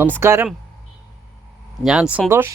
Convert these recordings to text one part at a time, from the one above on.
നമസ്കാരം, ഞാൻ സന്തോഷ്.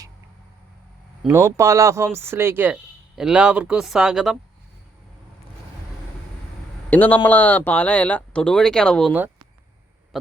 നോ പാല ഹോംസിലേക്ക് എല്ലാവർക്കും സ്വാഗതം. ഇന്ന് നമ്മൾ പാലയല്ല തൊടുപുഴയ്ക്കാണ് പോകുന്നത്.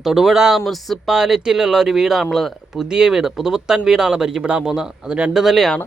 തൊടുപുഴ മുനിസിപ്പാലിറ്റിയിലുള്ള ഒരു വീടാണ് നമ്മൾ പുതിയ വീട്, പുതുപുത്തൻ വീടാണ് പരിചയപ്പെടാൻ പോകുന്നത്. അത് 2 നിലയാണ്.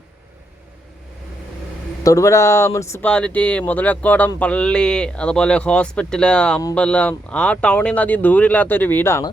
തൊടുപുഴ മുനിസിപ്പാലിറ്റി മുതലക്കോടം പള്ളി, അതുപോലെ ഹോസ്പിറ്റൽ, അമ്പലം, ആ ടൗണിൽ നിന്ന് അധികം ദൂരമില്ലാത്തൊരു വീടാണ്.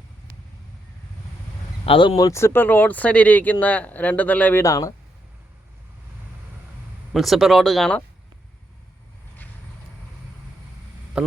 അത് മുനിസിപ്പൽ റോഡ് സൈഡിൽ ഇരിക്കുന്ന 2 നില വീടാണ്. മുനിസിപ്പൽ റോഡ് കാണാം.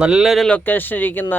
നല്ലൊരു ലൊക്കേഷൻ ഇരിക്കുന്ന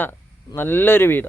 നല്ലൊരു വീട്.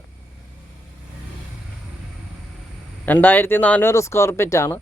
2400 സ്ക്വയർ ഫീറ്റാണ്.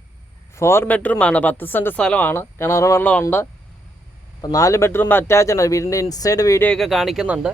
4 ബെഡ്റൂമാണ്. 10 സെൻറ്റ് സ്ഥലമാണ്. കിണർ വെള്ളമുണ്ട്. 4 ബെഡ്റൂം അറ്റാച്ച്ഡ്. വീടിൻ്റെ ഇൻസൈഡ് വീഡിയോ ഒക്കെ കാണിക്കുന്നുണ്ട്.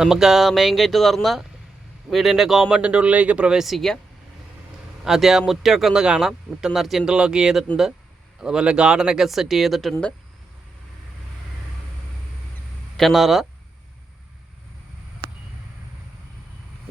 നമുക്ക് മെയിൻ ഗേറ്റ് തുറന്ന് വീടിൻ്റെ കോമ്പൗണ്ടിൻ്റെ ഉള്ളിലേക്ക് പ്രവേശിക്കാം. ആദ്യം മുറ്റമൊക്കെ ഒന്ന് കാണാം. മുറ്റം നിറച്ച് ഇൻ്റർലോക്ക് ചെയ്തിട്ടുണ്ട്. അതുപോലെ ഗാർഡനൊക്കെ സെറ്റ് ചെയ്തിട്ടുണ്ട്. കിണർ.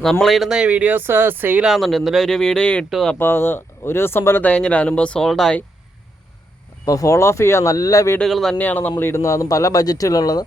നമ്മളിടുന്ന വീഡിയോസ് സെയിലാകുന്നുണ്ട്. ഇന്നലെ ഒരു വീഡിയോ ഇട്ടു. അപ്പോൾ അത് ഒരു ദിവസം പോലെ തേഞ്ഞില്ല, മുമ്പ് സോൾഡായി. അപ്പോൾ ഫോളോ ഓഫ് ചെയ്യുക. നല്ല വീടുകൾ തന്നെയാണ് നമ്മൾ ഇടുന്നത്, അതും പല ബഡ്ജറ്റിലുള്ളത്.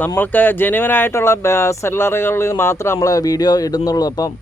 നമ്മൾക്ക് ജെനുവനായിട്ടുള്ള സെല്ലറുകളിൽ മാത്രമേ നമ്മൾ വീഡിയോ ഇടുന്നുള്ളൂ. അപ്പം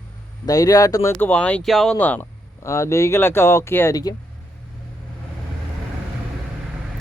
ധൈര്യമായിട്ട് നിങ്ങൾക്ക് വാങ്ങിക്കാവുന്നതാണ്. ലീഗലൊക്കെ ഓക്കെ ആയിരിക്കും.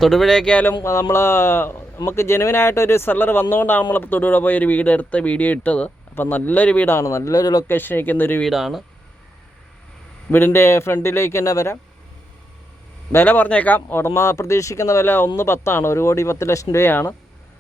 തൊടുപുഴയൊക്കെയായാലും നമുക്ക് ജെനുവനായിട്ടൊരു സെല്ലർ വന്നുകൊണ്ടാണ് നമ്മൾ തൊടുപുഴ പോയി ഒരു വീട് എടുത്ത് വീഡിയോ ഇട്ടത്. അപ്പം നല്ലൊരു വീടാണ്, നല്ലൊരു ലൊക്കേഷൻ ഇരിക്കുന്നൊരു വീടാണ്. വീടിൻ്റെ ഫ്രണ്ടിലേക്ക് തന്നെ വരാം. വില പറഞ്ഞേക്കാം. ഉടമ പ്രതീക്ഷിക്കുന്ന വില 1,10,00,000, 1,10,00,000 രൂപയാണ്.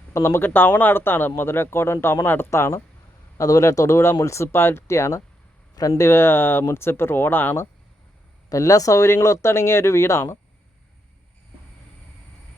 അപ്പം നമുക്ക് ടൗൺ അടുത്താണ്, മുതലക്കോടൻ ടൗൺ അടുത്താണ്. അതുപോലെ തൊടുപുഴ മുനിസിപ്പാലിറ്റിയാണ്. ഫ്രണ്ട് മുനിസിപ്പൽ റോഡാണ്. അപ്പം എല്ലാ സൗകര്യങ്ങളും ഒത്തിണങ്ങിയ ഒരു വീടാണ്.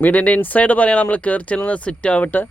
വീടിൻ്റെ ഇൻസൈഡ് പറയാൻ നമ്മൾ കയറി ചെല്ലുന്ന സിറ്റ് ഔട്ട്,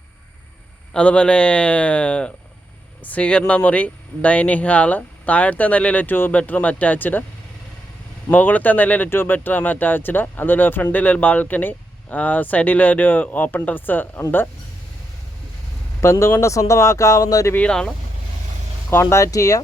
അതുപോലെ സ്വീകരണ മുറി, ഡൈനിങ് ഹാള്, താഴത്തെ നിലയിൽ 2 ബെഡ്റൂം അറ്റാച്ച്ഡ്, മുകളിലത്തെ നിലയിൽ 2 ബെഡ്റൂം അറ്റാച്ച്ഡ്, അതുപോലെ ഫ്രണ്ടിലൊരു ബാൽക്കണി, സൈഡിലൊരു ഓപ്പൺ ടെറസ് ഉണ്ട്. അപ്പം എന്തുകൊണ്ട് സ്വന്തമാക്കാവുന്ന ഒരു വീടാണ്. കോൺടാക്റ്റ് ചെയ്യാം.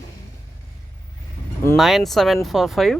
9745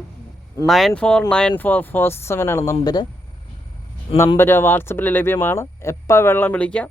949447 ആണ് നമ്പർ വാട്സപ്പിൽ ലഭ്യമാണ്. എപ്പോൾ വെള്ളം വിളിക്കാം.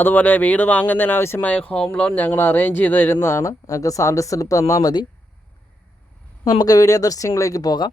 അതുപോലെ വീട് വാങ്ങുന്നതിനാവശ്യമായ ഹോം ലോൺ ഞങ്ങൾ അറേഞ്ച് ചെയ്ത് തരുന്നതാണ്. നമുക്ക് സാലറി സ്ലിപ്പ് തന്നാൽ മതി. നമുക്ക് വീഡിയോ ദൃശ്യങ്ങളിലേക്ക് പോകാം.